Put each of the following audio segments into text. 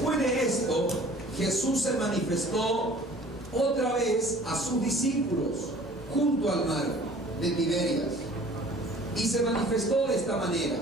Después de esto, Jesús se manifestó otra vez a sus discípulos junto al mar de Tiberias. Y se manifestó de esta manera.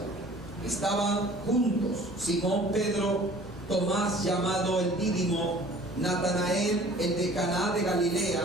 Estaban juntos Simón Pedro, Tomás llamado el Dídimo, Natanael el de Caná de Galilea,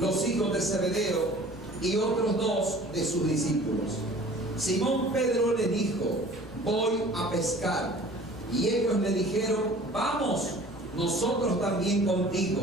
los hijos de Zebedeo y otros dos de sus discípulos. Simón Pedro le dijo: voy a pescar. Y ellos le dijeron: vamos, nosotros también contigo.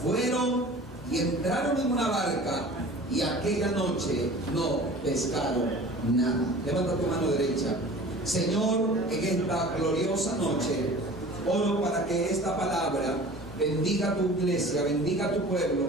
Fueron y entraron en una barca, y aquella noche no pescaron nada. Levanta tu mano derecha. Señor, en esta gloriosa noche, oro para que esta palabra bendiga tu iglesia, bendiga tu pueblo,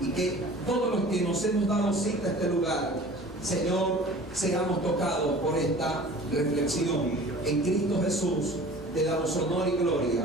y que todos los que nos hemos dado cita a este lugar, Señor, seamos tocados por esta reflexión. En Cristo Jesús te damos honor y gloria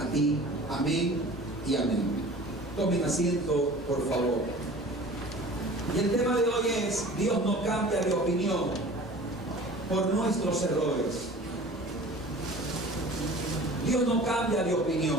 a ti. Amén y amén. Tomen asiento, por favor. Y el tema de hoy es: Dios no cambia de opinión por nuestros errores. Dios no cambia de opinión,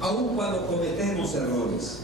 aun cuando cometemos errores.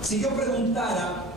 Si yo preguntara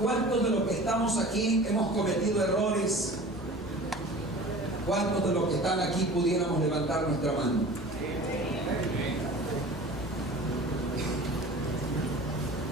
cuántos de los que estamos aquí hemos cometido errores, ¿cuántos de los que están aquí pudiéramos levantar nuestra mano?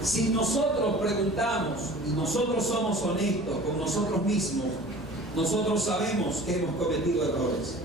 Si nosotros preguntamos y nosotros somos honestos con nosotros mismos, nosotros sabemos que hemos cometido errores.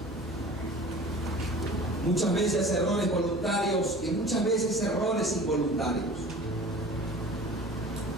Muchas veces errores voluntarios y muchas veces errores involuntarios.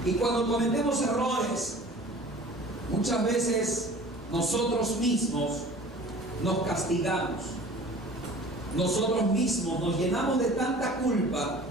Y cuando cometemos errores, muchas veces nosotros mismos nos castigamos. Nosotros mismos nos llenamos de tanta culpa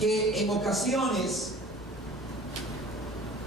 que en ocasiones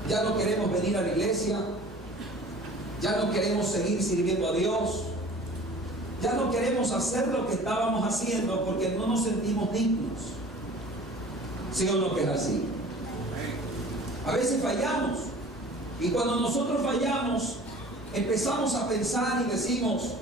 ya no queremos venir a la iglesia, ya no queremos seguir sirviendo a Dios, ya no queremos hacer lo que estábamos haciendo porque no nos sentimos dignos. ¿Sí o no que es así? A veces fallamos, y cuando nosotros fallamos empezamos a pensar y decimos: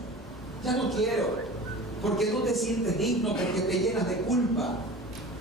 ya no quiero, porque no te sientes digno, porque te llenas de culpa,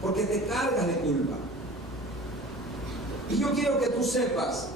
porque te cargas de culpa. Y yo quiero que tú sepas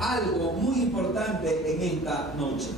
algo muy importante en esta noche.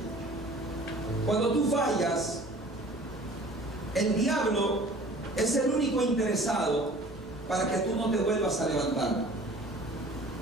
Cuando tú fallas, el diablo es el único interesado para que tú no te vuelvas a levantar.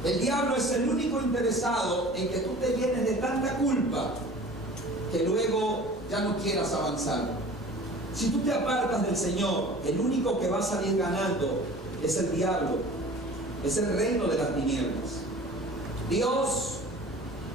El diablo es el único interesado en que tú te llenes de tanta culpa que luego ya no quieras avanzar. Si tú te apartas del Señor, el único que va a salir ganando es el diablo, es el reino de las tinieblas. Dios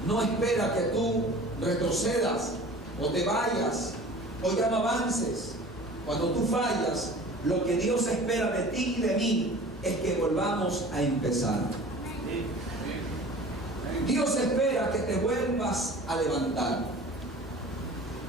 no espera que tú retrocedas o te vayas o ya no avances. Cuando tú fallas, lo que Dios espera de ti y de mí es que volvamos a empezar. Dios espera que te vuelvas a levantar.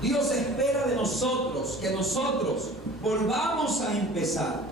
Dios espera de nosotros que nosotros volvamos a empezar.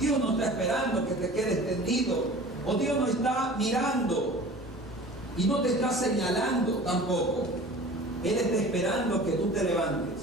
Dios no está esperando que te quedes tendido, o Dios no está mirando y no te está señalando tampoco. Él está esperando que tú te levantes,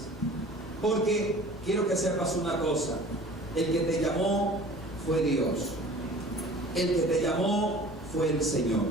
porque quiero que sepas una cosa: el que te llamó fue Dios, el que te llamó fue el Señor.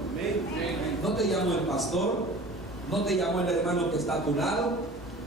No te llamó el pastor, no te llamó el hermano que está a tu lado,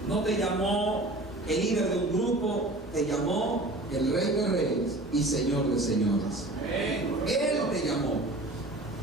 no te llamó el líder de un grupo, te llamó el Rey de Reyes y Señor de Señores. Él te llamó.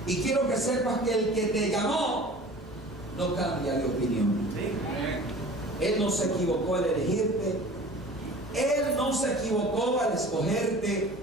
Y quiero que sepas que el que te llamó no cambia de opinión. Él no se equivocó al elegirte, Él no se equivocó al escogerte.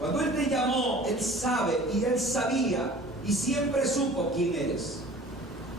Cuando Él te llamó, Él sabe y Él sabía y siempre supo quién eres.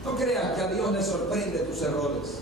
No creas que a Dios le sorprende tus errores.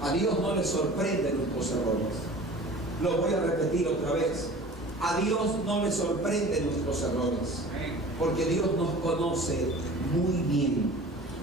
A Dios no le sorprenden nuestros errores. Lo voy a repetir otra vez: a Dios no le sorprenden nuestros errores, porque Dios nos conoce muy bien,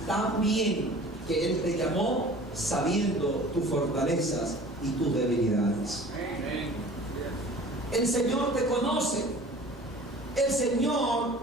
tan bien que Él te llamó sabiendo tus fortalezas y tus debilidades. El Señor te conoce. El Señor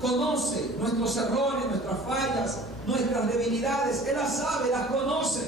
conoce nuestros errores, nuestras fallas, nuestras debilidades. Él las sabe, las conoce.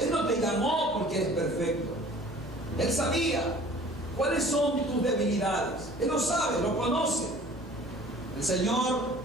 Él no te llamó porque eres perfecto. Él sabía cuáles son tus debilidades. Él lo sabe, lo conoce. El Señor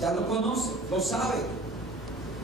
ya lo conoce, lo sabe.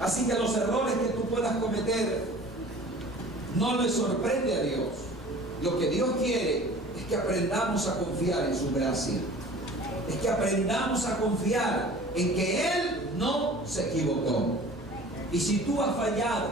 Así que los errores que tú puedas cometer no le sorprende a Dios. Lo que Dios quiere es que aprendamos a confiar en su gracia. Es que aprendamos a confiar en que Él no se equivocó. Y si tú has fallado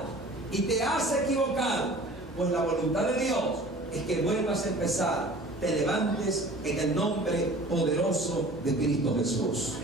y te has equivocado, pues la voluntad de Dios es que vuelvas a empezar, te levantes en el nombre poderoso de Cristo Jesús.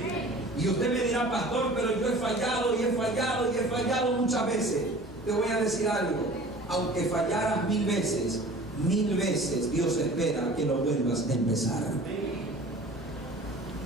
Y usted me dirá, pastor, pero yo he fallado y he fallado y he fallado muchas veces. Te voy a decir algo, aunque fallaras 1000 veces, 1000 veces Dios espera que lo vuelvas a empezar.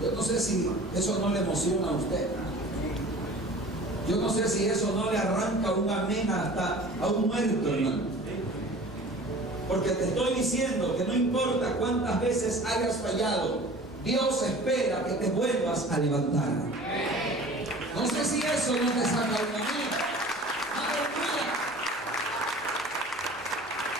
Yo no sé si eso no le emociona a usted. Yo no sé si eso no le arranca un amén hasta a un muerto, hermano. Porque te estoy diciendo que no importa cuántas veces hayas fallado, Dios espera que te vuelvas a levantar. No sé si eso no te saca un amén. ¡Aleluya!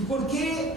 ¿Y por qué?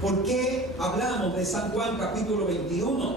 ¿Por qué hablamos de San Juan capítulo 21?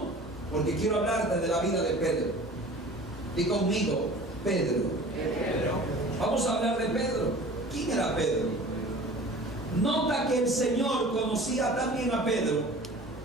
Porque quiero hablarte de la vida de Pedro. Di conmigo, Pedro. Vamos a hablar de Pedro. ¿Quién era Pedro? Nota que el Señor conocía también a Pedro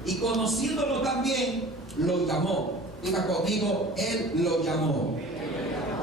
y conociéndolo también lo llamó. Diga conmigo, Él lo llamó.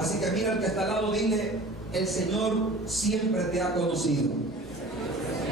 Así que mira al que está al lado, dile, el Señor siempre te ha conocido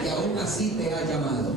y aún así te ha llamado.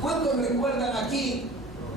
¿Cuántos recuerdan aquí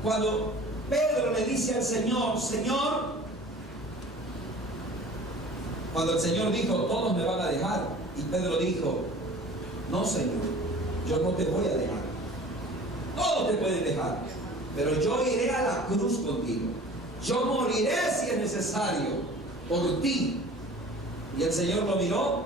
cuando Pedro le dice al Señor, Señor? Cuando el Señor dijo, todos me van a dejar. Y Pedro dijo, no, Señor, yo no te voy a dejar. Todos te pueden dejar, pero yo iré a la cruz contigo. Yo moriré si es necesario por ti. Y el Señor lo miró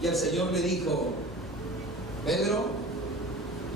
y el Señor le dijo, Pedro,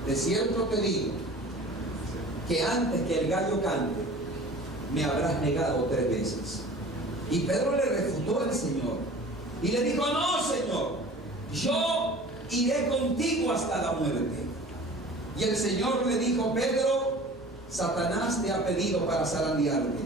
de cierto te digo que antes que el gallo cante me habrás negado 3 veces. Y Pedro le refutó al Señor y le dijo, no, Señor, yo iré contigo hasta la muerte. Y el Señor le dijo, Pedro, Satanás te ha pedido para zarandearte,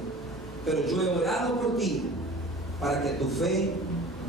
pero yo he orado por ti para que tu fe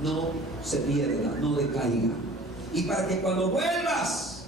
no se pierda, no decaiga. Y para que cuando vuelvas,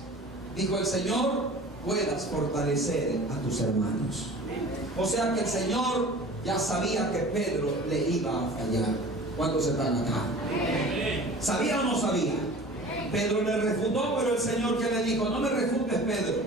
dijo el Señor, puedas fortalecer a tus hermanos. O sea que el Señor ya sabía que Pedro le iba a fallar. ¿Cuántos están acá? ¿Sabía o no sabía? Pedro le refutó, pero el Señor que le dijo, no me refutes, Pedro.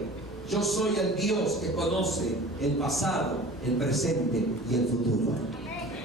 Yo soy el Dios que conoce el pasado, el presente y el futuro.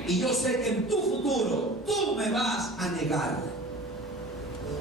Y yo sé que en tu futuro tú me vas a negar.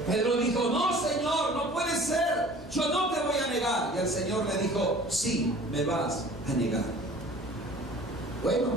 Pedro dijo, no, Señor, no puede ser. Yo no te voy a negar. Y el Señor le dijo, sí, me vas a negar. Bueno,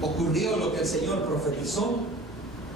ocurrió lo que el Señor profetizó,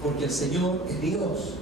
porque el Señor es Dios.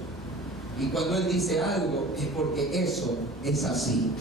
Y cuando Él dice algo es porque eso es así.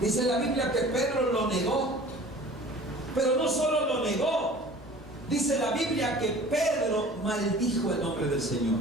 Dice la Biblia que Pedro lo negó, pero no solo lo negó, dice la Biblia que Pedro maldijo el nombre del Señor,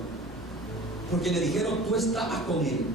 porque le dijeron, tú estabas con él.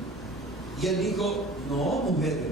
Y él dijo, no, mujer,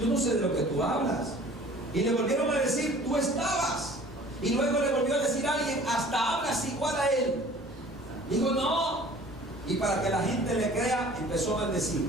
yo no sé de lo que tú hablas. Y le volvieron a decir, tú estabas. Y luego le volvió a decir a alguien, hasta hablas igual a él. Dijo, no. Y para que la gente le crea, empezó a maldecir.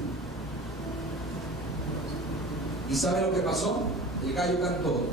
¿Y sabe lo que pasó? El gallo cantó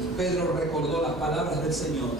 y Pedro recordó las palabras del Señor.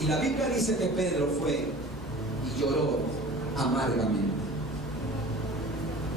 Y la Biblia dice que Pedro fue y lloró amargamente.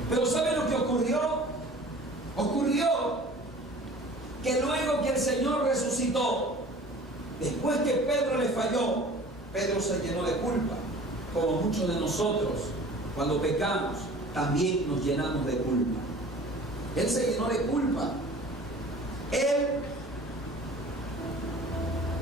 Pero ¿sabe lo que ocurrió? Ocurrió que luego que el Señor resucitó, después que Pedro le falló, Pedro se llenó de culpa. Como muchos de nosotros, cuando pecamos, también nos llenamos de culpa. Él se llenó de culpa. Él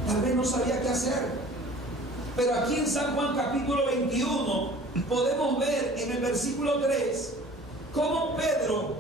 tal vez no sabía qué hacer. Pero aquí en San Juan capítulo 21 podemos ver en el versículo 3 cómo Pedro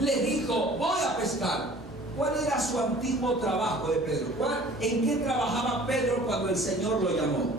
le dijo, voy a pescar. ¿cuál era su antiguo trabajo de Pedro? ¿En qué trabajaba Pedro cuando el Señor lo llamó?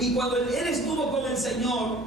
Y cuando él estuvo con el Señor,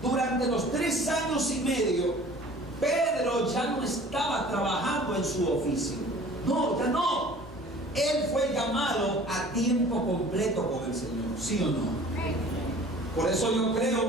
durante los 3 años y medio, Pedro ya no estaba trabajando en su oficio. No, ya no. Él fue llamado a tiempo completo con el Señor, ¿sí o no? Por eso yo creo,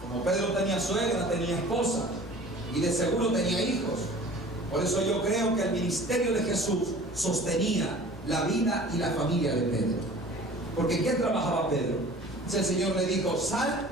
como Pedro tenía suegra, tenía esposa y de seguro tenía hijos, por eso yo creo que el ministerio de Jesús sostenía la vida y la familia de Pedro. Porque ¿en qué trabajaba Pedro? El Señor le dijo: sal,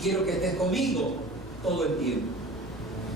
quiero que estés conmigo todo el tiempo.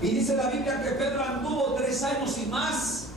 Y dice la Biblia que Pedro anduvo 3 años y más,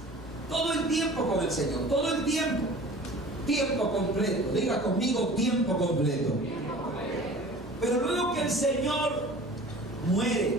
todo el tiempo con el Señor, todo el tiempo, tiempo completo. Diga conmigo: tiempo completo. Pero luego que el Señor muere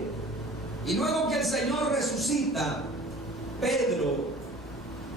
y luego que el Señor resucita, Pedro,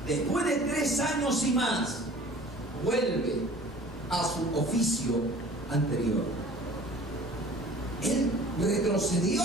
después de 3 años y más, vuelve a su oficio anterior. Él retrocedió.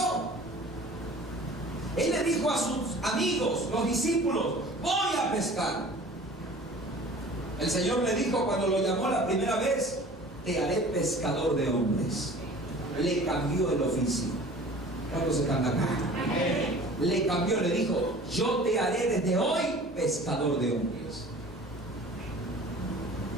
Él le dijo a sus amigos, los discípulos: voy a pescar. El Señor le dijo cuando lo llamó la primera vez: te haré pescador de hombres. Le cambió el oficio. ¿Cuántos están acá? Le cambió, le dijo: yo te haré desde hoy pescador de hombres.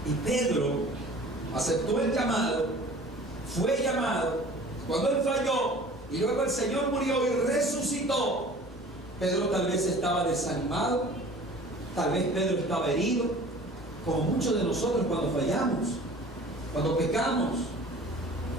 Y Pedro aceptó el llamado, fue llamado. Cuando él falló y luego el Señor murió y resucitó, Pedro tal vez estaba desanimado, tal vez Pedro estaba herido, como muchos de nosotros cuando fallamos, cuando pecamos,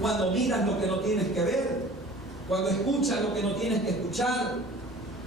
cuando miras lo que no tienes que ver, cuando escuchas lo que no tienes que escuchar,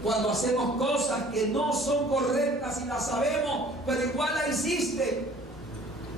cuando hacemos cosas que no son correctas y las sabemos, pero igual la hiciste.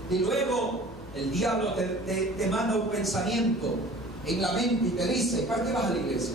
Y luego el diablo te manda un pensamiento en la mente y te dice: ¿para qué vas a la iglesia?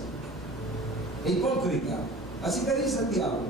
Hipócrita. Así te dice el diablo.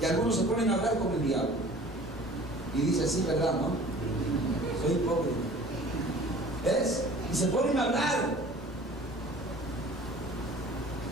Y algunos se ponen a hablar con el diablo y dice: sí, ¿verdad, no? Soy hipócrita. ¿Ves? Y se ponen a hablar.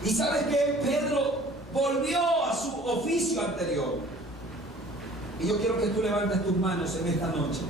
¿Y sabes qué? Pedro volvió a su oficio anterior. Y yo quiero que tú levantes tus manos en esta noche.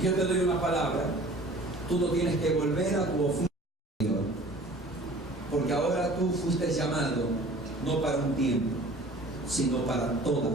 Y yo te doy una palabra. Tú no tienes que volver a tu oficio anterior, porque ahora tú fuiste llamado no para un tiempo, sino para toda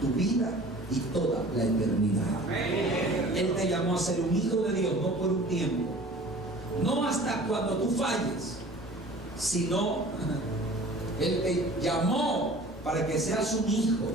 tu vida y toda la eternidad. Él te llamó a ser un hijo de Dios, no por un tiempo, no hasta cuando tú falles, sino Él te llamó para que seas un hijo,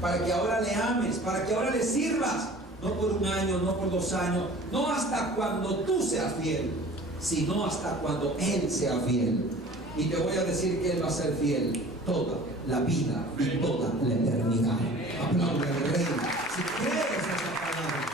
para que ahora le ames, para que ahora le sirvas. No por 1 año, no por 2 años, no hasta cuando tú seas fiel, sino hasta cuando Él sea fiel. Y te voy a decir que Él va a ser fiel toda la vida y toda la eternidad. Aplaude al Rey si crees esa palabra.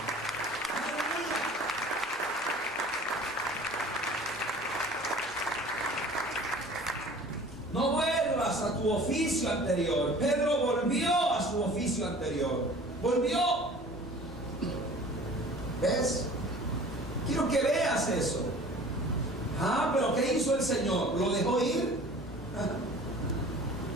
No vuelvas a tu oficio anterior. Pedro volvió a su oficio anterior. Volvió. ¿Ves? Quiero que veas eso. Pero ¿qué hizo el Señor? ¿Lo dejó ir?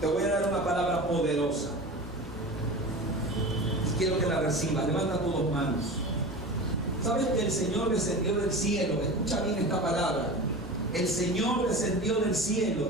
Te voy a dar una palabra poderosa y quiero que la recibas. Levanta tus 2 manos. ¿Sabes que el Señor descendió del cielo? Escucha bien esta palabra. El Señor descendió del cielo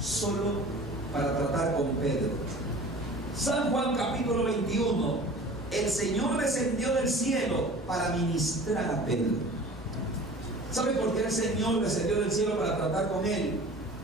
solo para tratar con Pedro. San Juan capítulo 21. El Señor descendió del cielo para ministrar a Pedro. ¿Sabe por qué el Señor descendió del cielo para tratar con él?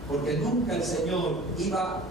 Porque nunca el Señor iba a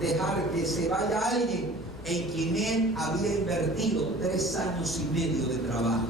dejar que se vaya alguien en quien Él había invertido 3 años y medio de trabajo.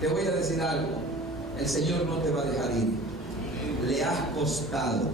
Te voy a decir algo: el Señor no te va a dejar ir. Le has costado.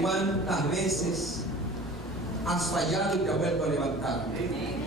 ¿Cuántas veces has fallado y te has vuelto a levantar?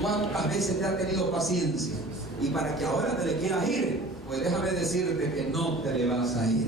¿Cuántas veces te ha tenido paciencia? Y para que ahora te le quieras ir, pues déjame decirte que no te le vas a ir.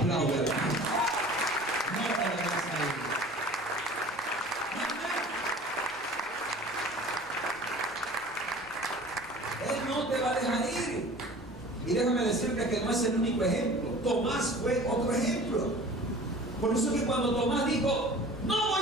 Aplaude. No te le vas a ir. Él no te va a dejar ir. Y déjame decirte que no es el único ejemplo. Tomás fue otro ejemplo. Por eso que cuando Tomás dijo: no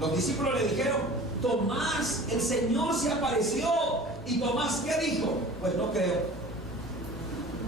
Los discípulos le dijeron: Tomás, el Señor se apareció. Y Tomás, ¿qué dijo? Pues no creo.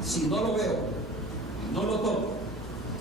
Si no lo veo, no lo toco,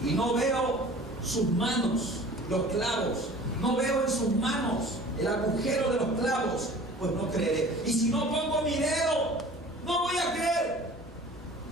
y no veo sus manos, los clavos, no veo en sus manos el agujero de los clavos, pues no creeré. Y si no pongo mi dedo, no voy a creer.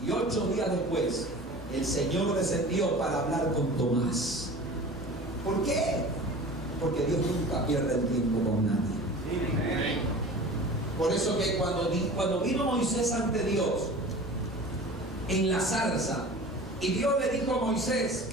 Y 8 días después, el Señor descendió para hablar con Tomás. ¿Por qué? Porque Dios nunca pierde el tiempo con nadie. Por eso que cuando vino Moisés ante Dios en la zarza, y Dios le dijo a Moisés: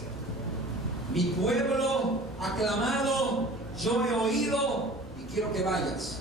mi pueblo ha clamado, yo he oído y quiero que vayas.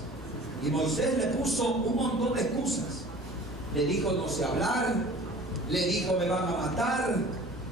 Y Moisés le puso un montón de excusas. Le dijo: no sé hablar. Le dijo: me van a matar.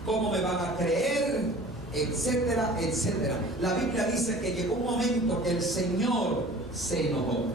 ¿Cómo me van a creer? Etcétera, etcétera. La Biblia dice que llegó un momento que el Señor se enojó.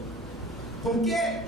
¿Por qué?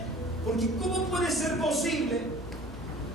Porque ¿cómo puede ser posible?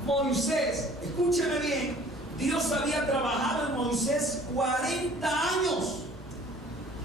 Moisés, escúcheme bien, Dios había trabajado en Moisés 40 años.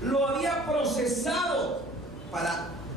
Lo había procesado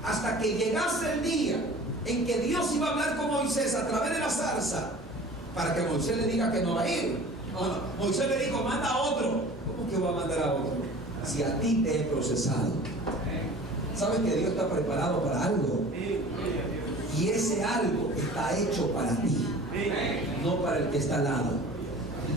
hasta que llegase el día en que Dios iba a hablar con Moisés a través de la zarza, para que Moisés le diga que no va a ir. No, Moisés le dijo: manda a otro. ¿Cómo que va a mandar a otro? Si a ti te he procesado. ¿Sabes que Dios está preparado para algo? Y ese algo está hecho para ti, no para el que está al lado.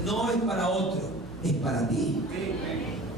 No es para otro, es para ti.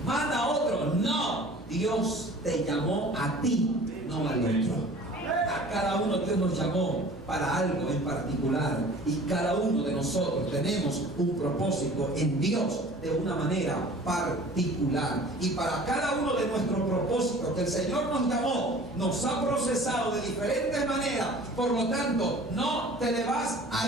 Manda a otro. No, Dios te llamó a ti, no al otro. A cada uno Dios nos llamó para algo en particular, y cada uno de nosotros tenemos un propósito en Dios de una manera particular. Y para cada uno de nuestros propósitos que el Señor nos llamó, nos ha procesado de diferentes maneras. Por lo tanto, no te le vas a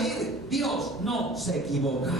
ir. Dios no se equivoca.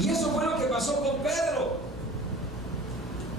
Y eso fue lo que pasó con Pedro.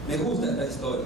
Me gusta esta historia.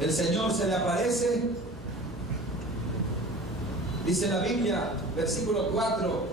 El Señor se le aparece. Dice la Biblia, versículo 4,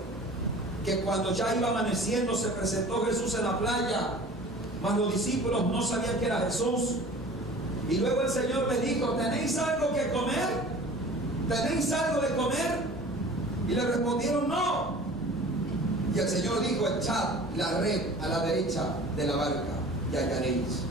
que cuando ya iba amaneciendo se presentó Jesús en la playa, mas los discípulos no sabían que era Jesús. Y luego el Señor les dijo: ¿tenéis algo que comer? ¿Tenéis algo de comer? Y le respondieron: no. Y el Señor dijo: echad la red a la derecha de la barca y hallaréis.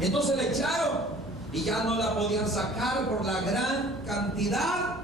Entonces le echaron y ya no la podían sacar por la gran cantidad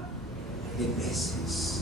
de peces.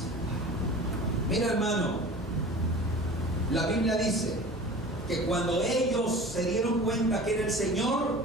Mira, hermano, la Biblia dice que cuando ellos se dieron cuenta que era el Señor,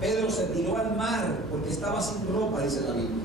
Pedro se tiró al mar porque estaba sin ropa, dice la Biblia.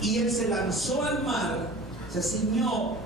Y él se lanzó al mar, se ciñó,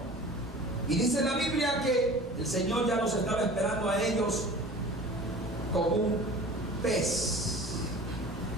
y dice la Biblia que el Señor ya los estaba esperando a ellos con un pez.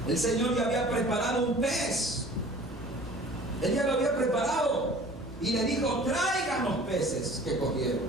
El Señor ya había preparado un pez. Él ya lo había preparado y le dijo: traigan los peces que cogieron,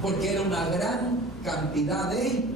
porque era una gran cantidad de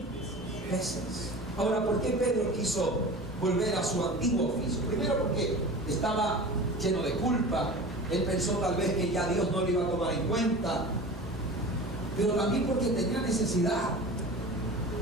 peces. Ahora, ¿por qué Pedro quiso volver a su antiguo oficio? Primero, porque estaba lleno de culpa. Él pensó tal vez que ya Dios no lo iba a tomar en cuenta, pero también porque tenía necesidad.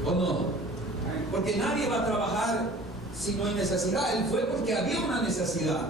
¿O no? Porque nadie va a trabajar si no hay necesidad. Él fue porque había una necesidad.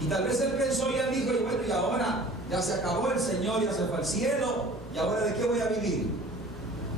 Y tal vez él pensó y él dijo: y bueno, y ahora ya se acabó, el Señor ya se fue al cielo, ¿y ahora de qué voy a vivir?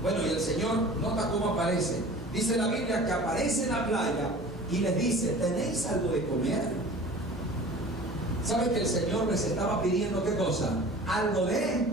Bueno, y el Señor, nota cómo aparece. Dice la Biblia que aparece en la playa y les dice: ¿tenéis algo de comer? ¿Sabes que el Señor les estaba pidiendo qué cosa? Algo de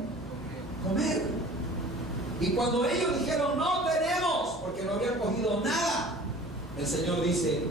comer. Y cuando ellos dijeron: no tenemos, porque no habían cogido nada, el Señor dice: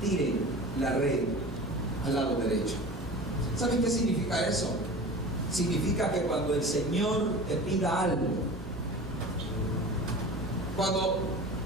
tiren la red al lado derecho. ¿Saben qué significa eso? Significa que cuando el Señor te pida algo, cuando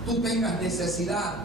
tú tengas necesidad,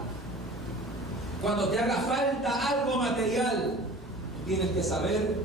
cuando te haga falta algo material, tú tienes que saber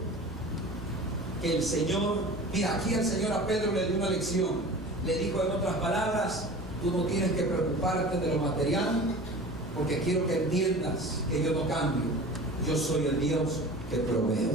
que el Señor, mira, aquí el Señor a Pedro le dio una lección. Le dijo en otras palabras: tú no tienes que preocuparte de lo material, porque quiero que entiendas que yo no cambio. Yo soy el Dios que proveo.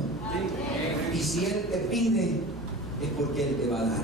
Y si Él te pide es porque Él te va a dar.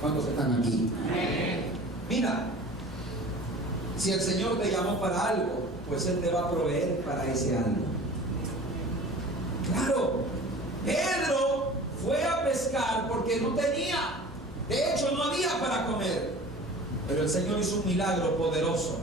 ¿Cuántos están aquí? Mira, si el Señor te llamó para algo, pues Él te va a proveer para ese algo. Claro, Pedro fue a pescar porque no tenía, de hecho no había para comer, pero el Señor hizo un milagro poderoso.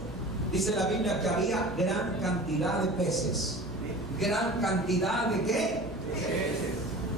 Dice la Biblia que había gran cantidad de peces. ¿Gran cantidad de qué?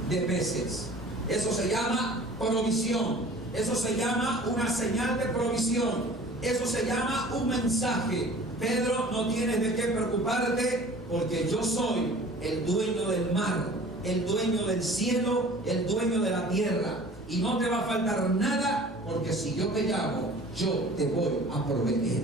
De peces. Eso se llama provisión. Eso se llama una señal de provisión. Eso se llama un mensaje. Pedro, no tienes de qué preocuparte, porque yo soy el dueño del mar, el dueño del cielo, el dueño de la tierra. Y no te va a faltar nada, porque si yo te llamo, yo te voy a proveer.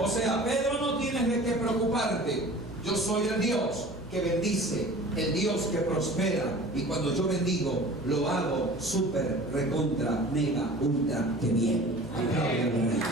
O sea, Pedro, no tienes de qué preocuparte. Yo soy el Dios que bendice, el Dios que prospera. Y cuando yo bendigo, lo hago súper, recontra, mega, ultra, que bien. Apláudele al Rey.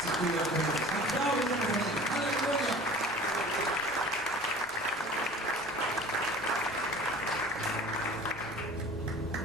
Si tú lo crees, apláudele al Rey. Aleluya.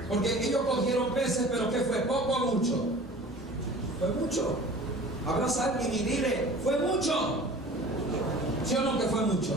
Porque ellos cogieron peces, pero ¿qué fue? ¿Poco o mucho? Fue mucho. Abraza a alguien y dile, fue mucho. ¿Sí o no que fue mucho?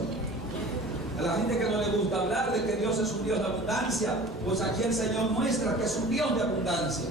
A la gente que no le gusta hablar de que Dios es un Dios de abundancia, pues aquí el Señor muestra que es un Dios de abundancia.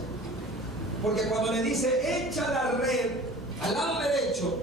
Porque cuando le dice, echa la red al lado derecho,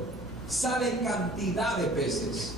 sale cantidad de peces.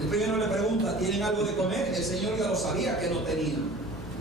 El primero le pregunta, ¿tienen algo de comer? El Señor ya lo sabía que no tenía.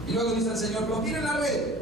Y luego dice el Señor, ¿pero tienen la red?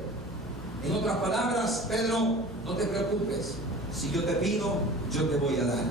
En otras palabras, Pedro, no te preocupes. Si yo te pido, yo te voy a dar.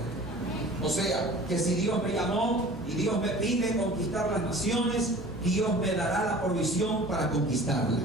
O sea, que si Dios me llamó y Dios me pide conquistar las naciones, Dios me dará la provisión para conquistarla.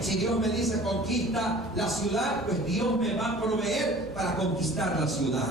Si Dios me dice conquista la ciudad, pues Dios me va a proveer para conquistar la ciudad.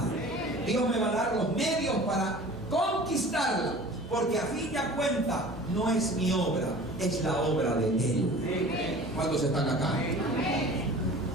Dios me va a dar los medios para conquistarla, porque a fin de cuentas no es mi obra, es la obra de Él. ¿Cuántos están acá?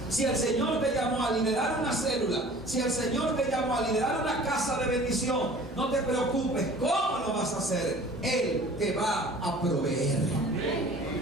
Si el Señor te llamó a liderar una célula, si el Señor te llamó a liderar una casa de bendición, no te preocupes, ¿cómo lo vas a hacer? Él te va a proveer.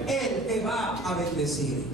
Él te va a bendecir.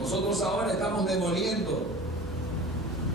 Nosotros ahora estamos demoliendo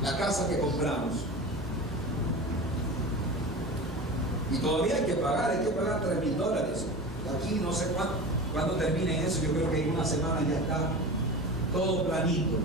la casa que compramos. Y todavía hay que pagar $3,000. Aquí no sé cuándo termine eso, yo creo que en una semana ya está todo planito.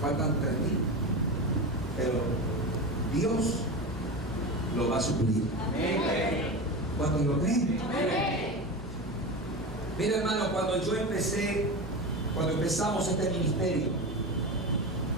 Faltan 3,000. Pero Dios lo va a suplir. ¿Cuántos lo creen? Mira, hermano, cuando empezamos este ministerio,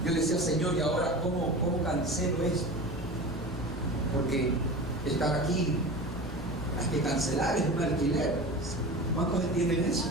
yo decía, Señor, ¿y ahora cómo cancelo esto? Porque estar aquí hay que cancelar, es un alquiler. ¿Cuántos entienden eso?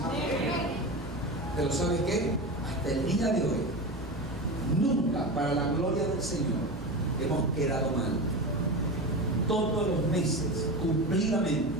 Pero ¿sabe qué? Hasta el día de hoy, nunca, para la gloria del Señor, hemos quedado mal. Todos los meses, cumplidamente,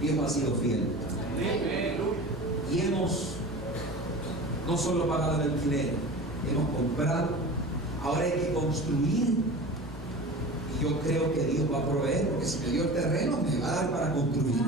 Dios ha sido fiel. Y hemos no solo pagado el alquiler, hemos comprado, ahora hay que construir. Y yo creo que Dios va a proveer, porque si me dio el terreno, me va a dar para construir.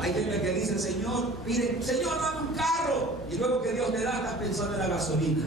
Hay gente que dice, Señor, pide, Señor, dame un carro. Y luego que Dios te da, estás pensando en la gasolina.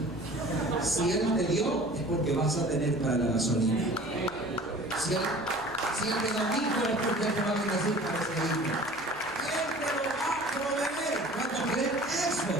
Si Él te dio, es porque vas a tener para la gasolina. Si Él te da un hijo, es porque Él te va a bendecir para ese hijo. Él te lo va a proveer. ¿Cuántos creen eso?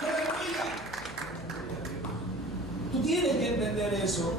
¡Aleluya! Tú tienes que entender eso.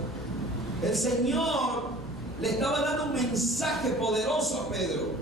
El Señor le estaba dando un mensaje poderoso a Pedro.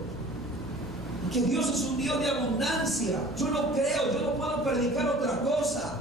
Que Dios es un Dios de abundancia. Yo no creo, yo no puedo predicar otra cosa.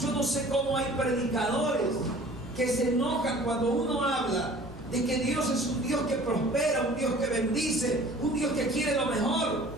Yo no sé cómo hay predicadores que se enojan cuando uno habla de que Dios es un Dios que prospera, un Dios que bendice, un Dios que quiere lo mejor.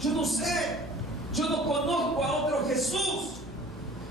Yo no sé, yo no conozco a otro Jesús.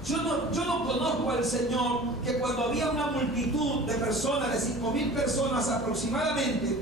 Yo no conozco al Señor que cuando había una multitud de personas, de 5,000 personas aproximadamente,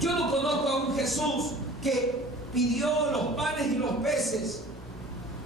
yo no conozco a un Jesús que pidió los panes y los peces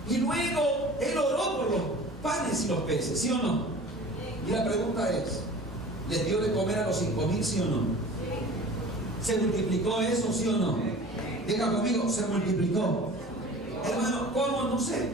y luego Él oró por los panes y los peces, ¿sí o no? Y la pregunta es, ¿les dio de comer a los 5,000, sí o no? ¿Se multiplicó eso, sí o no? Diga conmigo, se multiplicó. Hermano, ¿cómo? No sé.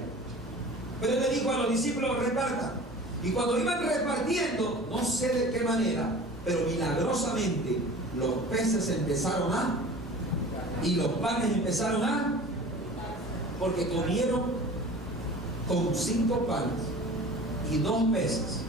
Pero él le dijo a los discípulos, repartan. Y cuando iban repartiendo, no sé de qué manera, pero milagrosamente los peces empezaron y los panes empezaron porque comieron con 5 panes y 2 peces,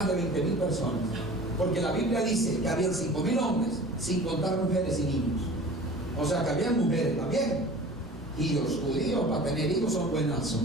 más de 20.000 personas. Porque la Biblia dice que habían 5.000 hombres, sin contar mujeres y niños. O sea que habían mujeres también. Y los judíos para tener hijos son buenazos.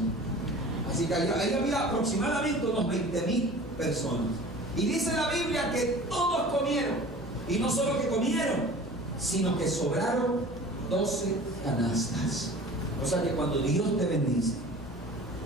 Así que ahí había aproximadamente unos 20.000 personas. Y dice la Biblia que todos comieron. Y no solo que comieron, sino que sobraron 12 canastas. O sea que cuando Dios te bendice,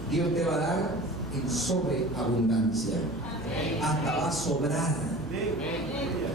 Dios te va a dar en sobreabundancia. Hasta va a sobrar.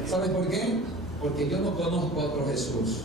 ¿Sabes por qué? Porque yo no conozco a otro Jesús.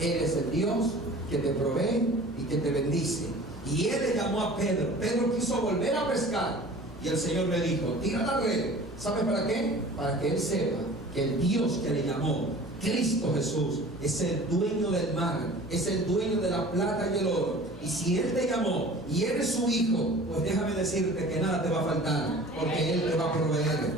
Él es el Dios que te provee y que te bendice. Y él le llamó a Pedro. Pedro quiso volver a pescar. Y el Señor le dijo, tira la red. ¿Sabes para qué? Para que él sepa que el Dios que le llamó, Cristo Jesús, es el dueño del mar, es el dueño de la plata y el oro. Y si Él te llamó y eres su hijo, pues déjame decirte que nada te va a faltar, porque Él te va a proveer.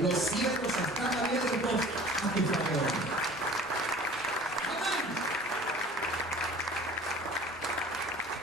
Los cielos están abiertos a tu favor. Amén.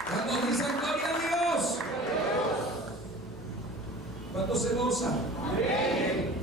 Cuando dicen gloria a Dios, ¿cuánto se goza? Amén.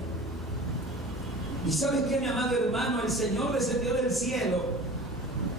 Y ¿sabes qué, mi amado hermano? El Señor descendió del cielo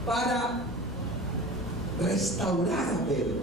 para restaurar a Pedro.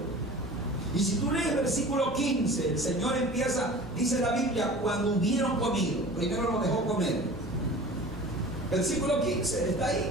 Y si tú lees el versículo 15, el Señor empieza, dice la Biblia, cuando hubieron comido. Primero lo dejó comer. Versículo 15, está ahí.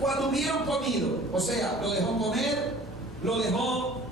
Cuando hubieron comido, o sea, lo dejó comer, lo dejó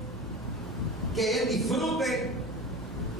que él disfrute.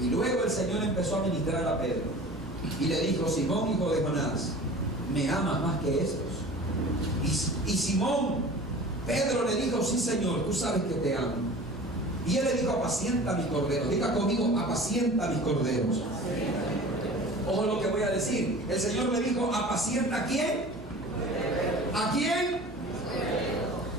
Y luego el Señor empezó a ministrar a Pedro. Y le dijo, Simón, hijo de Jonás, ¿me amas más que estos? Y Simón, Pedro le dijo, sí, Señor, tú sabes que te amo. Y él le dijo, apacienta mis corderos. Diga conmigo, apacienta mis corderos. Ojo lo que voy a decir. El Señor le dijo, apacienta ¿a quién? ¿A quién?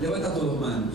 Levanta tus 2 manos.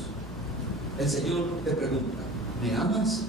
El Señor te pregunta, ¿me amas?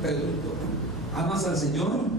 Pregunto, ¿amas al Señor?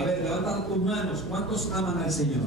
A ver, levanta tus manos. ¿Cuántos aman al Señor?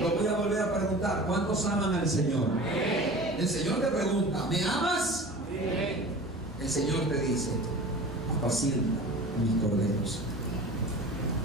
Lo voy a volver a preguntar. ¿Cuántos aman al Señor? El Señor te pregunta, ¿me amas? El Señor te dice, apacienta mis corderos.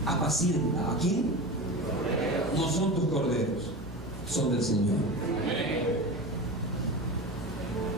Apacienta. ¿A quién? No son tus corderos, son del Señor.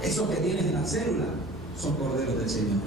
Esos que tienes en la célula son corderos del Señor.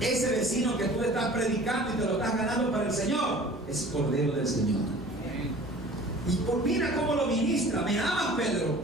Ese vecino que tú estás predicando y te lo estás ganando para el Señor es cordero del Señor. Y mira cómo lo ministra. ¿Me amas, Pedro?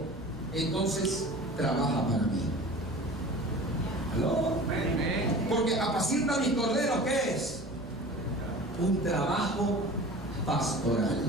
Entonces trabaja para mí. ¿Aló? Porque apacienta mis corderos, ¿qué es? Un trabajo pastoral.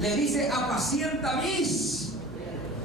Le dice, apacienta mis,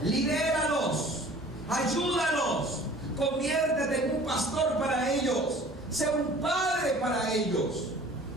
lidéralos, ayúdalos, conviértete en un pastor para ellos, sé un padre para ellos.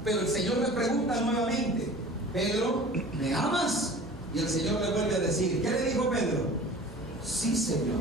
Pero el Señor le pregunta nuevamente, Pedro, ¿me amas? Y el Señor le vuelve a decir, ¿qué le dijo Pedro? Sí, Señor.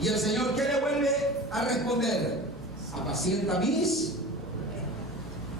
Y el Señor, ¿qué le vuelve a responder? Apacienta mis.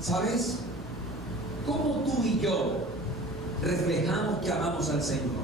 ¿Sabes? ¿Cómo tú y yo reflejamos que amamos al Señor?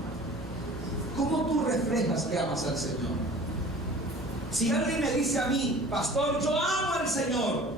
¿Cómo tú reflejas que amas al Señor? Si alguien me dice a mí, pastor, yo amo al Señor,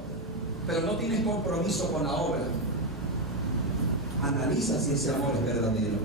pero no tienes compromiso con la obra, analiza si ese amor es verdadero.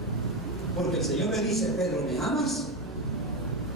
Porque el Señor me dice, Pedro, ¿me amas?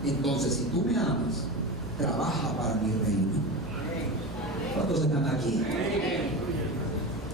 Entonces, si tú me amas, trabaja para mi reino. ¿Cuántos están aquí?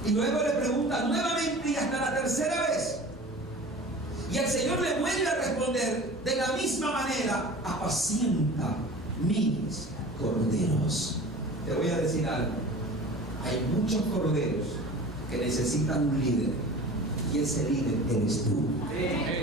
Y luego le pregunta nuevamente y hasta la tercera vez. Y el Señor le vuelve a responder de la misma manera, apacienta mis corderos. Te voy a decir algo. Hay muchos corderos que necesitan un líder. Y ese líder eres tú.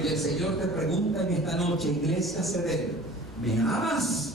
Y el Señor te pregunta en esta noche, iglesia Cedel, ¿me amas?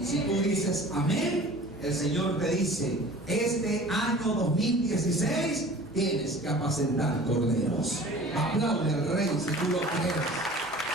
Y si tú dices amén, el Señor te dice, este año 2016 tienes que apacentar corderos. Aplaude al Rey si tú lo crees.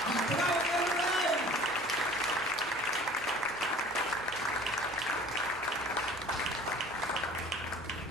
Aplaude al Rey.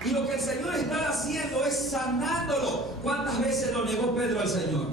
Y lo que el Señor está haciendo es sanándolo. ¿Cuántas veces lo negó Pedro al Señor?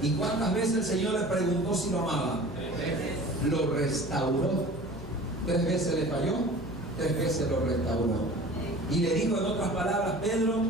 ¿Y cuántas veces el Señor le preguntó si lo amaba? Lo restauró. 3 veces le falló, 3 veces lo restauró. Y le dijo en otras palabras: Pedro,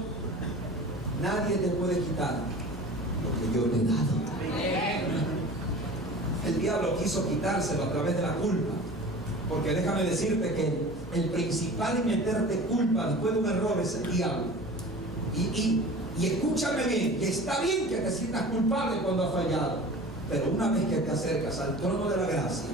nadie te puede quitar lo que yo te he dado. El diablo quiso quitárselo a través de la culpa. Porque déjame decirte que el principal en meterte culpa después de un error es el diablo. Y escúchame bien, que está bien que te sientas culpable cuando has fallado, pero una vez que te acercas al trono de la gracia,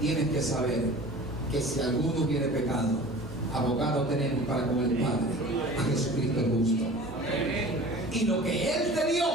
tienes que saber que si alguno hubiere pecado, abogado tenemos para con el Padre, a Jesucristo el justo. Y lo que Él te dio,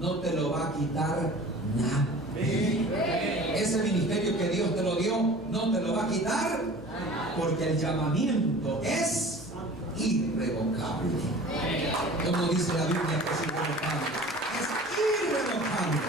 no te lo va a quitar nada. Ese ministerio que Dios te lo dio, no te lo va a quitar, porque el llamamiento es irrevocable. Como dice la Biblia que es irrevocable. Es irrevocable.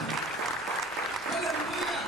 ¡Aleluya!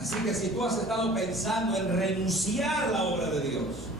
Así que si tú has estado pensando en renunciar a la obra de Dios,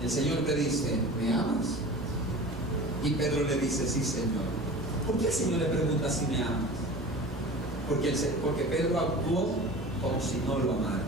el Señor te dice: ¿me amas? Y Pedro le dice: sí, Señor. ¿Por qué el Señor le pregunta si me amas? Porque Pedro actuó como si no lo amara.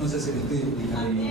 No sé si me estoy explicando.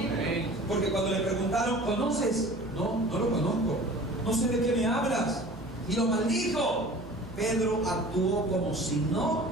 Porque cuando le preguntaron: ¿conoces? No, no lo conozco. No sé de qué me hablas. Y lo maldijo. Pedro actuó como si no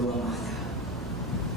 lo amara.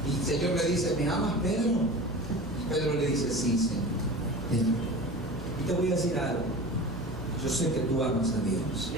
Y el Señor le dice: ¿me amas, Pedro? Y Pedro le dice: sí, Señor. Y te voy a decir algo. Yo sé que tú amas a Dios.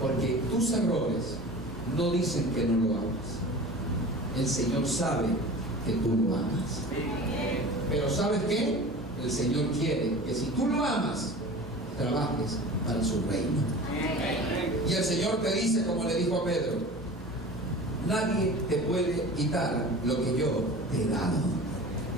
Porque tus errores no dicen que no lo amas. El Señor sabe que tú lo amas. Pero ¿sabes qué? El Señor quiere que si tú lo amas, trabajes para su reino. Y el Señor te dice, como le dijo a Pedro: nadie te puede quitar lo que yo te he dado.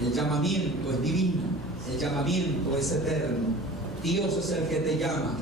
El llamamiento es divino. El llamamiento es eterno. Dios es el que te llama.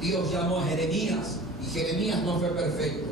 Dios llamó a Jeremías y Jeremías no fue perfecto.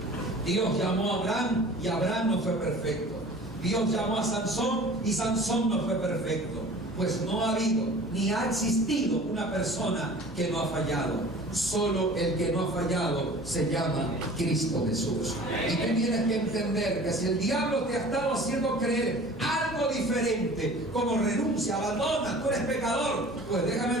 Dios llamó a Abraham y Abraham no fue perfecto. Dios llamó a Sansón y Sansón no fue perfecto. Pues no ha habido ni ha existido una persona que no ha fallado. Solo el que no ha fallado se llama Cristo Jesús. Y tú tienes que entender que si el diablo te ha estado haciendo creer algo diferente, como renuncia, abandona, tú eres pecador, pues déjame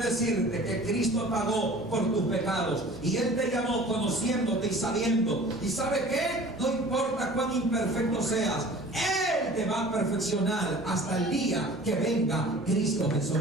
decirte que Cristo pagó por tus pecados. Y Él te llamó conociéndote y sabiendo. ¿Y sabe qué? No importa cuán imperfecto seas, Él te va a perfeccionar hasta el día que venga Cristo Jesús.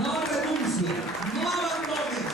No renuncies, no abandones,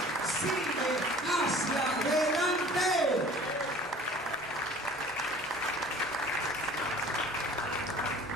sigue hacia adelante.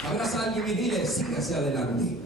Abraza a alguien y dile: sigue hacia adelante.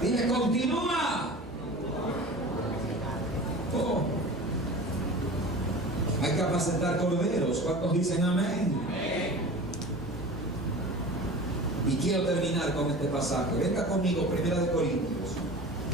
Dile: continúa. Oh. Hay que apacentar corderos. ¿Cuántos dicen amén? Y quiero terminar con este pasaje. Venga conmigo, 1 Corintios,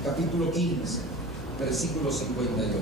capítulo 15, versículo 58.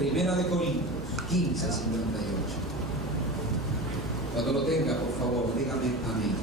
1 Corintios 15, 58. Cuando lo tenga, por favor, dígame amén.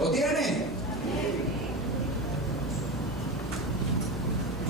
¿Lo tiene?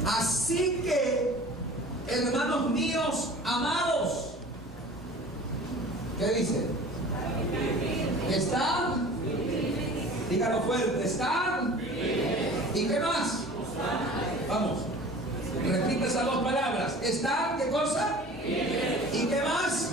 Así que, hermanos míos amados, ¿qué dice? ¿Están? Dígalo fuerte. ¿Están? ¿Y qué más? Vamos. Repite esas 2 palabras. ¿Están? ¿Qué cosa? ¿Y qué más?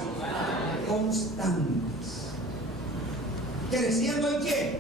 Constantes. ¿Creciendo en qué?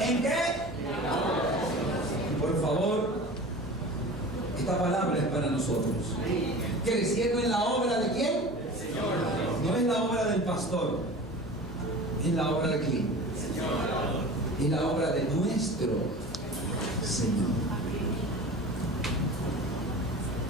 ¿En qué? Por favor, esta palabra es para nosotros. ¿Creciendo en la obra de quién? No es la obra del pastor, es la obra de quién? Es la obra de nuestro Señor.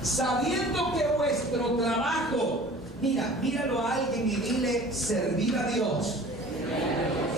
Sabiendo que vuestro trabajo, míralo a alguien y dile: servir a Dios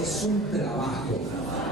es un trabajo.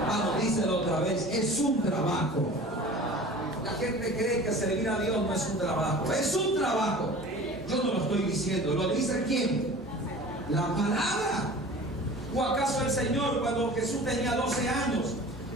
Vamos, díselo otra vez: es un trabajo. La gente cree que servir a Dios no es un trabajo. Es un trabajo. Yo no lo estoy diciendo. ¿Lo dice quién? La palabra. Señor cuando Jesús tenía 12 años.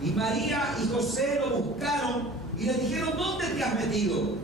Y María y José lo buscaron y le dijeron: ¿dónde te has metido?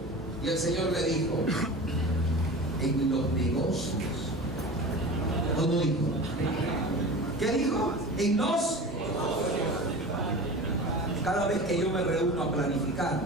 Y el Señor le dijo: en los negocios. ¿O no dijo? ¿Qué dijo? En los. Cada vez que yo me reúno a planificar,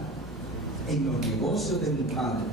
en los negocios de mi Padre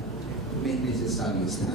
me es necesario estar.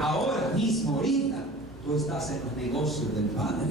Ahora mismo, ahorita, tú estás en los negocios del Padre.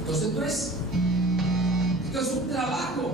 Entonces esto es un trabajo.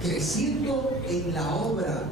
Creciendo en la obra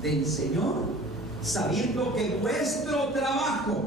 del Señor, sabiendo que vuestro trabajo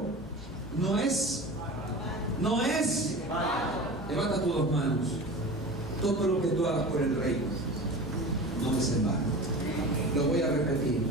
no es. Levanta tus dos manos. Todo lo que tú hagas por el reino no es en vano. Lo voy a repetir.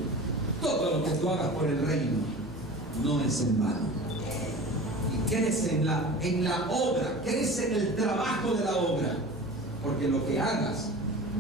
Todo lo que tú hagas por el reino no es en vano. Y crece en la obra, crece en el trabajo de la obra. Porque lo que hagas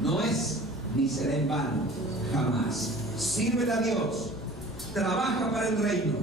no es ni será en vano, jamás. Sírvele a Dios, trabaja para el reino,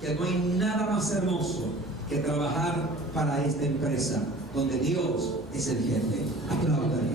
que no hay nada más hermoso que trabajar para esta empresa donde Dios es el jefe. Apláudale.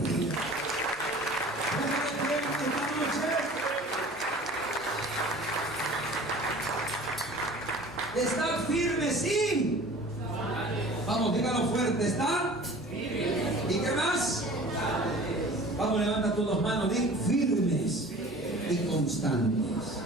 Está firme, sí. Vamos, dígalo fuerte. Está firme. ¿Y qué más? Vamos, levanta tus dos manos. Di: firmes y constantes.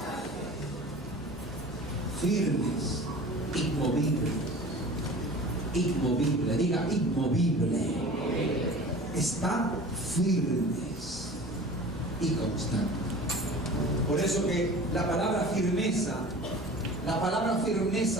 Firmes, inmovibles. Inmovible, diga inmovible. Está firmes y constantes. Por eso que la palabra firmeza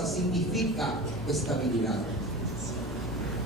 significa estabilidad.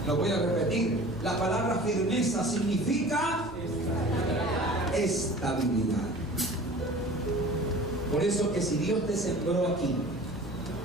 Lo voy a repetir. La palabra firmeza significa estabilidad. Por eso que si Dios te sembró aquí,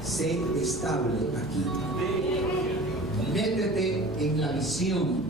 sé estable aquí. Métete en la visión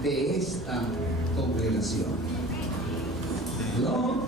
de esta congregación. ¿No?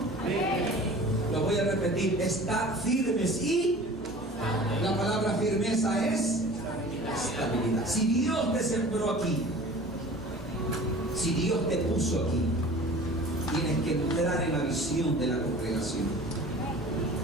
Lo voy a repetir. Estar firmes y la palabra firmeza es estabilidad. Si Dios te sembró aquí, si Dios te puso aquí, tienes que entrar en la visión de la congregación.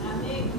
Amén.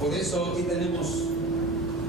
Por eso aquí tenemos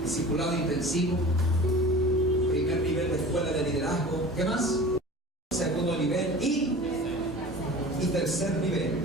discipulado intensivo, primer nivel de escuela de liderazgo. ¿Qué más? Segundo nivel y tercer nivel.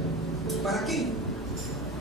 ¿Para qué?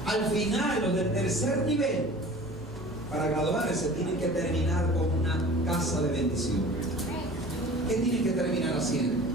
Al final, los del tercer nivel, para graduarse, tienen que terminar con una casa de bendición. ¿Qué tienen que terminar haciendo?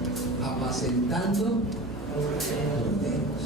Apacentando corderos.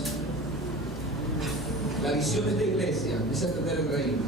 La visión de esta iglesia es entender el reino.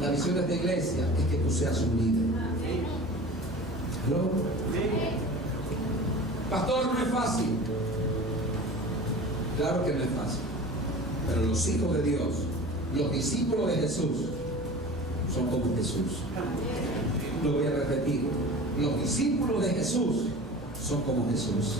La visión de esta iglesia es que tú seas un líder. ¿Aló? Pastor, no es fácil. Claro que no es fácil. Pero los hijos de Dios, los discípulos de Jesús, son como Jesús. Lo voy a repetir. Los discípulos de Jesús son como Jesús.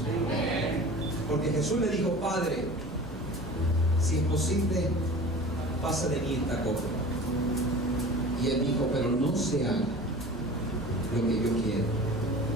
Porque Jesús le dijo: Padre, si es posible, pasa de mí esta copa. Y él dijo: pero no se haga lo que yo quiero,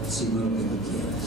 sino lo que tú quieras.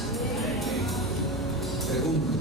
Pregunto: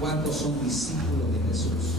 ¿cuántos son discípulos de Jesús?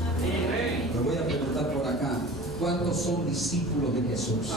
Me voy a preguntar por acá: ¿cuántos son discípulos de Jesús?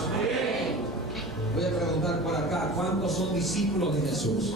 Voy a preguntar por acá: ¿cuántos son discípulos de Jesús?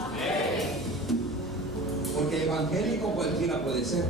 Porque evangélico cualquiera puede ser.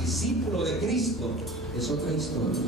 Discípulo de Cristo es otra historia.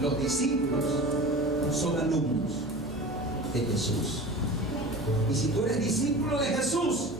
Los discípulos son alumnos de Jesús. Y si tú eres discípulo de Jesús,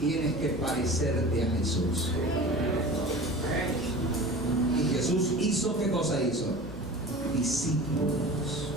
tienes que parecerte a Jesús. Y Jesús hizo, ¿qué cosa hizo? Discípulos.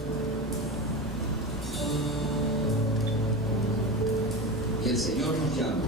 Y el Señor nos llama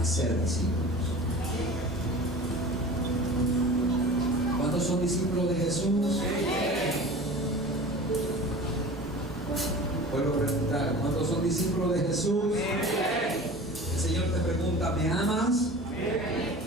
a ser discípulos. ¿Cuántos son discípulos de Jesús? Vuelvo a preguntar: ¿cuántos son discípulos de Jesús? El Señor te pregunta: ¿me amas?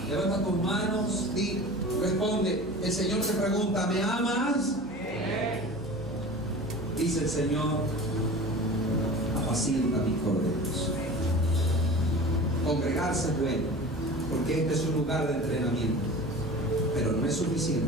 Levanta tus manos, di: yo responde, el Señor te pregunta, ¿me amas? Dice el Señor, apacienta mis corderos. Congregarse es bueno, porque este es un lugar de entrenamiento, pero no es suficiente.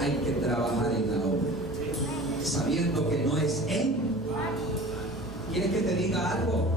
Hay que trabajar en la obra, sabiendo que no es en. ¿Quieres que te diga algo?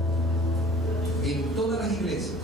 En todas las iglesias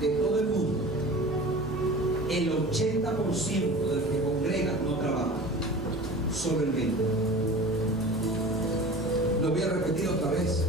de todo el mundo, el 80% de los que congregan no trabajan, solo el 20%. Lo voy a repetir otra vez.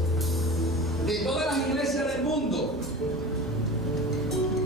De todas las iglesias del mundo,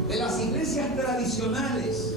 de las iglesias tradicionales,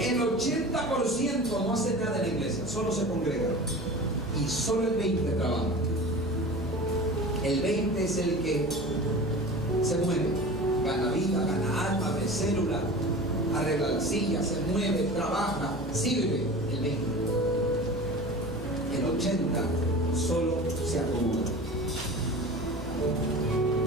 el 80% no hace nada en la iglesia, solo se congrega. Y solo el 20% trabaja. El 20% es el que se mueve, gana vida, gana alma, ve célula, arregla la silla, se mueve, trabaja, sirve. El 20%. El 80% solo se acomoda.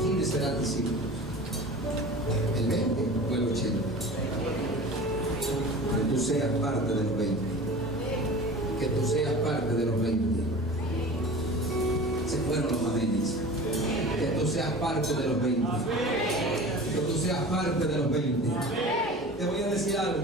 ¿Quiénes serán discípulos? ¿El 20% o el 80%? Que tú seas parte de los 20%. Que tú seas parte de los 20%. Se fueron los amenes. Que tú seas parte de los 20%. Que tú seas parte de los 20%. Te voy a decir algo.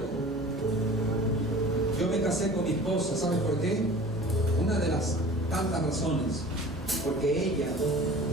Yo me casé con mi esposa, ¿sabes por qué? Una de las tantas razones, porque ella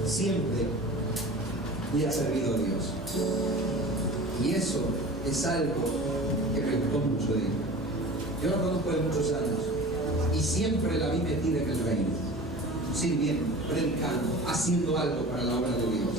siempre me ha servido a Dios. Y eso es algo que me gustó mucho de ella. Yo la conozco de muchos años y siempre la vi metida en el reino, sirviendo, predicando, haciendo algo para la obra de Dios.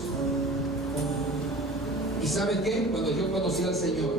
¿Y sabes qué? Cuando yo conocí al Señor,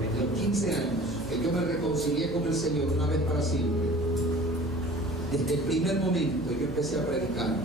de los 15 años, que yo me reconcilié con el Señor una vez para siempre, desde el primer momento yo empecé a predicar,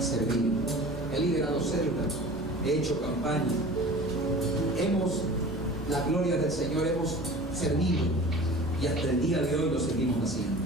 servir. He liderado células, he hecho campaña. La gloria del Señor, hemos servido y hasta el día de hoy lo seguimos haciendo.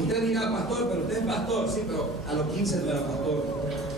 Usted dirá, pastor, pero usted es pastor. Sí, pero a los 15 no era pastor,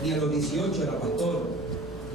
ni a los 18 era pastor,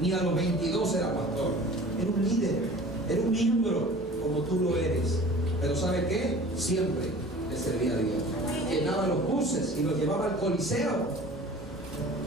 ni a los 22 era pastor. Era un líder, era un miembro como tú lo eres. Pero ¿sabe qué? Siempre le servía a Dios. Llenaba los buses y los llevaba al Coliseo.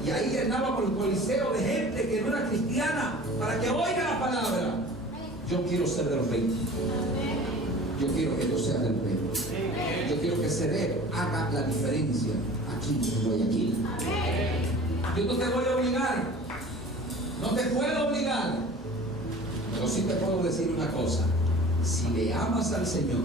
Y ahí llenábamos el Coliseo de gente que no era cristiana para que oiga la palabra. Yo quiero ser de los 20. Yo quiero que yo sea del 20. Yo quiero que Cedeo haga la diferencia aquí en Guayaquil. Yo no te voy a obligar. No te puedo obligar. Pero sí te puedo decir una cosa. Si le amas al Señor,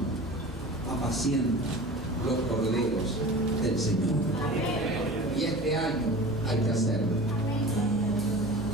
apacienta los corderos del Señor. Y este año hay que hacerlo.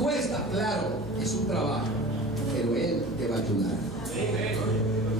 Cuesta, claro, es un trabajo, pero Él te va a ayudar.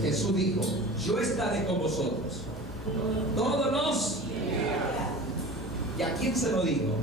Jesús dijo, yo estaré con vosotros todos los días. ¿Y a quién se lo dijo?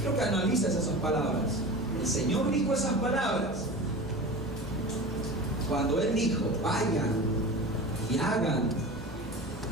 Quiero que analices esas palabras. El Señor dijo esas palabras cuando Él dijo, vayan y hagan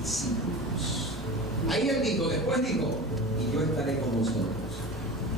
discípulos. Ahí Él dijo, después dijo, y yo estaré con vosotros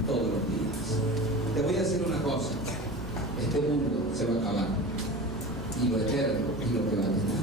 todos los días. Te voy a decir una cosa, este mundo se va a acabar, y lo eterno es lo que va a quedar.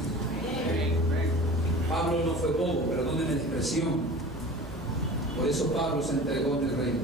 Pablo no fue bobo, perdónenme la expresión. Por eso Pablo se entregó en el reino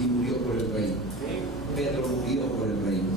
y murió por el reino. Pedro murió por el reino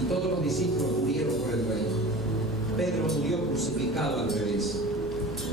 y todos los discípulos murieron por el reino. Pedro murió crucificado al revés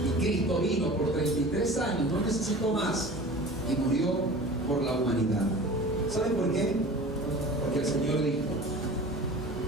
y Cristo vino por 33 años, no necesitó más, y murió por la humanidad. ¿Saben por qué? Porque el Señor dijo,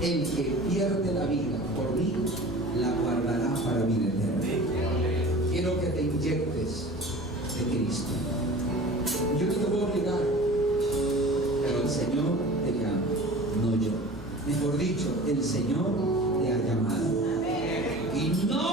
el que pierde la vida por mí, la guardará para vida eterna. Quiero que te inyectes de Cristo. Yo no te voy a obligar, pero el Señor te llama, no yo. Mejor dicho, el Señor te ha llamado. Y no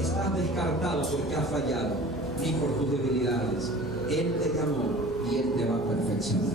estás descartado porque has fallado, ni por tus debilidades. Él te llamó y Él te va a perfeccionar.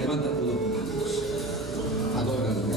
Levanta tus dos manos. Adóralo.